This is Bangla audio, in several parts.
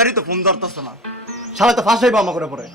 খাঙ্গারি তো ফোন ধরতেছে না, শালা তো ফাঁসাইবো আমার করে পরে।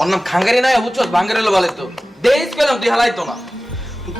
ওর নাম খাঙ্গারি নাই বুঝছো, ভাঙ্গারি হলো বলে তো দেশ পেলাম তুই হালাইতো না।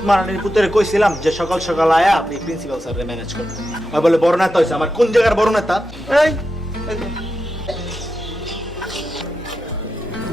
মারানির পুত্রে কইছিলাম যে সকাল সকাল আয়া আপনি প্রিন্সিপাল স্যাররে ম্যানেজ করবেন। আর বলে বড় নেতা হইছে, আমার কোন জায়গার বড় নেতা? এই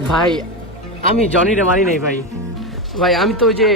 ভাই আমি জনিরে মারি নাই ভাই। ভাই আমি তো ওই যে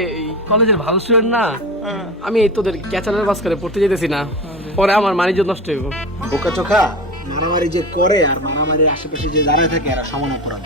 কলেজের ভালো স্টুডেন্ট না, আমি এই তোদের ক্যাচালের বাস করে পড়তে যেতেছি না, পরে আমার মানিজ্য নষ্ট হইব। বোকা চোখা মারামারি যে করে আর মারামারির আশেপাশে যে দাঁড়ায় থাকে এরা সমান অপরাধ।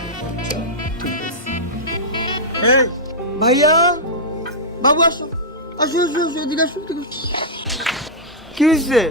এই ভাইয়া, বাবু আসো আসো আসো আসো, এদিকে আসো। কি হয়েছে?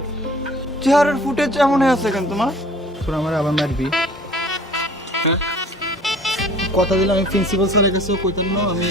চেহারার ফুটেজ এমন হয়ে আছে কেন তোমার? তোরা আমার আবার মারবি? কথা দিলাম আমি প্রিন্সিপাল স্যারের কাছেও কইতাম না, আমি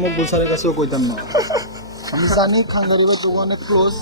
মকবুল স্যারের কাছেও কইতাম না। আমি জানি খাঙ্গারি ভাই তোকে অনেক ক্লোজ,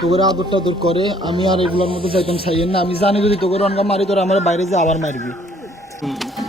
তোকে আদর টাদর করে, আমি আর এগুলোর মধ্যে যাইতাম চাইয়েন না। আমি জানি যদি তোকে অনগা মারি তোরা আমার বাইরে যে আবার মারবি।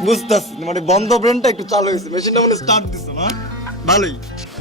বুঝতেছি মানে বন্ধ ব্রেনটা একটু চালু হয়েছে, মেশিনটা মানে স্টার্ট দিছে না, ভালোই।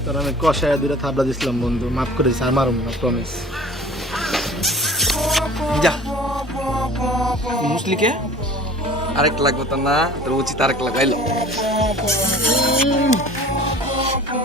তোর আমি কষায় দুইটা থাবড়া দিছিলাম বন্ধু, মাফ করে দিছি, আর মারুম না, প্রমিস। যা মুসলিকে আরেক লাগবে তো না, তোর উচিত আরেক লাগাইলো।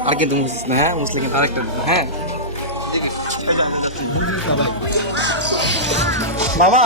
আর কিন্তু মুসলিস না, হ্যাঁ মুসলি কিন্তু আরেকটা দিবো, হ্যাঁ। মামা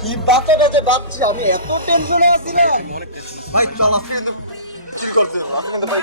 কি বাচ্চাটা যে বাচ্চা, আমি এত টেনশনে আছি না ভাই। চল আজকে তো কি করতে হবে আজকে ভাই।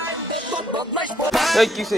এই কিসে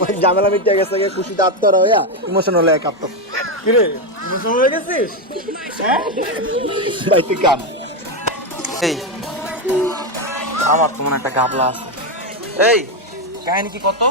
ভাই ঝামেলা মিটে গেছে, খুশি দাঁত করা হইয়া ইমোশনাল হয়ে কাঁপতো। কি রে ইমোশনাল হয়ে গেছিস? ভাই তুই কাম। এই আমার তো মনে একটা গাবলা আছে। এই কাহিনী কি কত?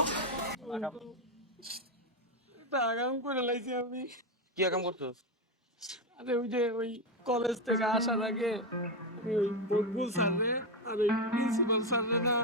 আগাম করে লাইছি আমি। কি আকাম করছিস? আরে ওই যে ওই কলেজ থেকে আসার আগে আমি ওই মকবুল স্যাররে আর ওই প্রিন্সিপাল স্যাররে না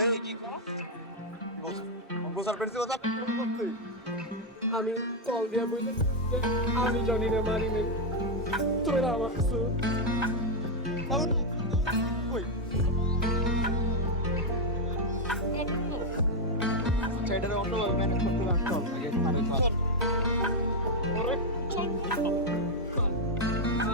এই কি কর? আমি কল দিয়া বললাম যে আমি জনিরে মারি নাই, তোরা আমার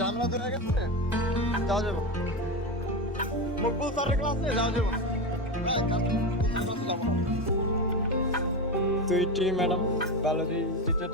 জানলা ধরে গেছে, যাওয়া যাবে মকবুল স্যারের ক্লাসে যাওয়া যাবে। তুই ম্যাডাম ভালো টিচার,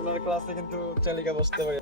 ওনার ক্লাসে কিন্তু চালিকা বসতে পারি।